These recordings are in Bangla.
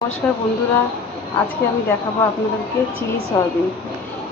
নমস্কার বন্ধুরা, আজকে আমি দেখাবো আপনাদেরকে চিলি সয়াবিন।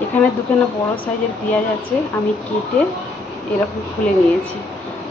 এখানে দুখানা বড় সাইজের পেঁয়াজ আছে, আমি কেটে এরকম খুলে নিয়েছি।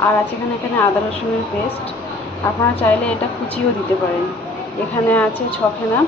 আর আছে এখানে আদা রসুনের পেস্ট, আপনারা চাইলে এটা কুচিও দিতে পারেন। এখানে আছে 6খানা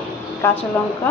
কাঁচা লঙ্কা,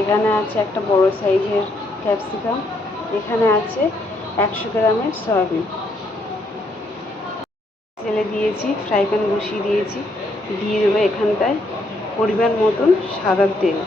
এখানে আছে একটা বড় সাইজের ক্যাপসিকাম, এখানে আছে 100 গ্রামের সয়াবিন। তেলে দিয়েছি, ফ্রাই প্যান বসিয়ে দিয়েছি, দিয়ে দেবো এখানটায় পরিমাণ মতন সাদা তেল।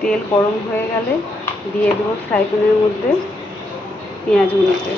তেল গরম হয়ে গেলে দিয়ে দেবো ফ্রাই প্যানের মধ্যে পেঁয়াজগুলোকে।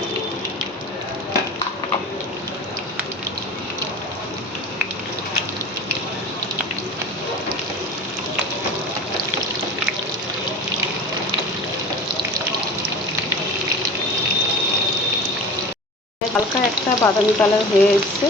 হালকা একটা বাদামি কালার হয়ে এসছে,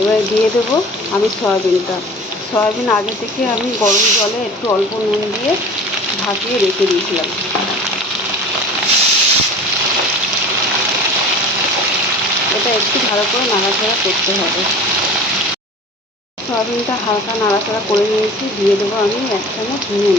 এবার দিয়ে দেবো আমি সয়াবিনটা। সয়াবিন আগে থেকে আমি গরম জলে একটু অল্প নুন দিয়ে ভাপিয়ে রেখে দিয়েছিলাম। এটা একটু ভালো করে নাড়াচাড়া করতে হবে। সয়াবিনটা হালকা নাড়াচাড়া করে নিয়েছি, দিয়ে দেবো আমি 1 চামচ নুন,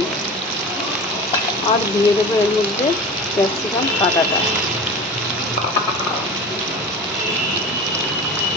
আর দিয়ে দেবো এর মধ্যে ক্যাপসিকাম কাটাটা,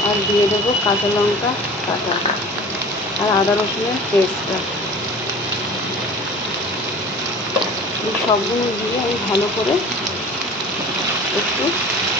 আর দিয়ে দেবো কাঁচা লঙ্কা কাটা আর আদা রসুনের পেস্টটা। এই সবগুলো দিয়ে আমি ভালো করে একটু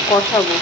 কষাবো।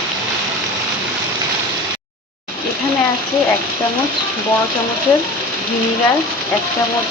এখানে আছে 1 চামচ বড় চামচের ভিনিগার, 1 চামচ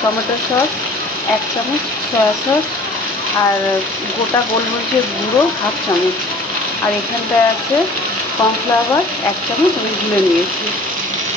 টমেটো সস, 1 চামচ সয়া সস, আর গোটা গোলমরিচের গুঁড়ো 1/2 চামচ, আর এখানটায় আছে কর্নফ্লাওয়ার 1 চামচ আমি গুলে নিয়েছি।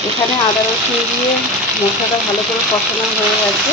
এখানে আদা রসুন দিয়ে মশলাটা ভালো করে কষানো হয়ে গেছে,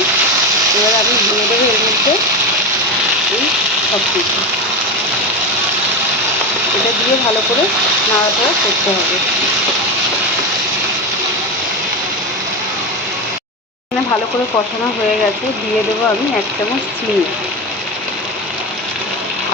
এবার আমি দিয়ে দেবো এর মধ্যে এই সব কিছু। এটা দিয়ে ভালো করে নাড়াচাড়া করতে হবে। ভালো করে কষানো হয়ে গেছে, দিয়ে দেবো আমি 1 চামচ চিনি,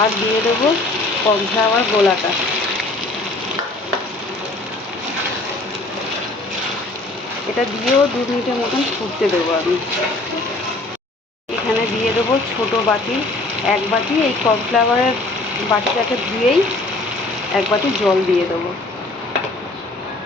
আর দিয়ে দেবো কর্নফ্লাওয়ার গোলাটা। এটা দিয়েও 2 মিনিটের মতন ফুটতে দেবো আমি। এখানে দিয়ে দেবো ছোটো বাটি 1 বাটি, এই কর্নফ্লাওয়ারের বাটিটাকে ধুয়েই 1 বাটি জল দিয়ে দেবো,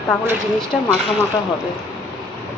তাহলে জিনিসটা মাখা মাখা হবে,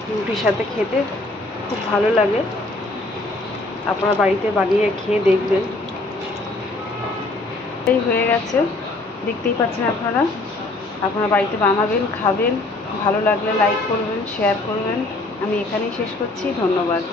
রুটির সাথে খেতে খুব ভালো লাগে। আপনারা বাড়িতে বানিয়ে খেয়ে দেখবেন। এই হয়ে গেছে, দেখতেই পাচ্ছেন আপনারা বাড়িতে বানাবেন, খাবেন। ভালো লাগলে লাইক করবেন, শেয়ার করবেন। আমি এখানেই শেষ করছি। ধন্যবাদ।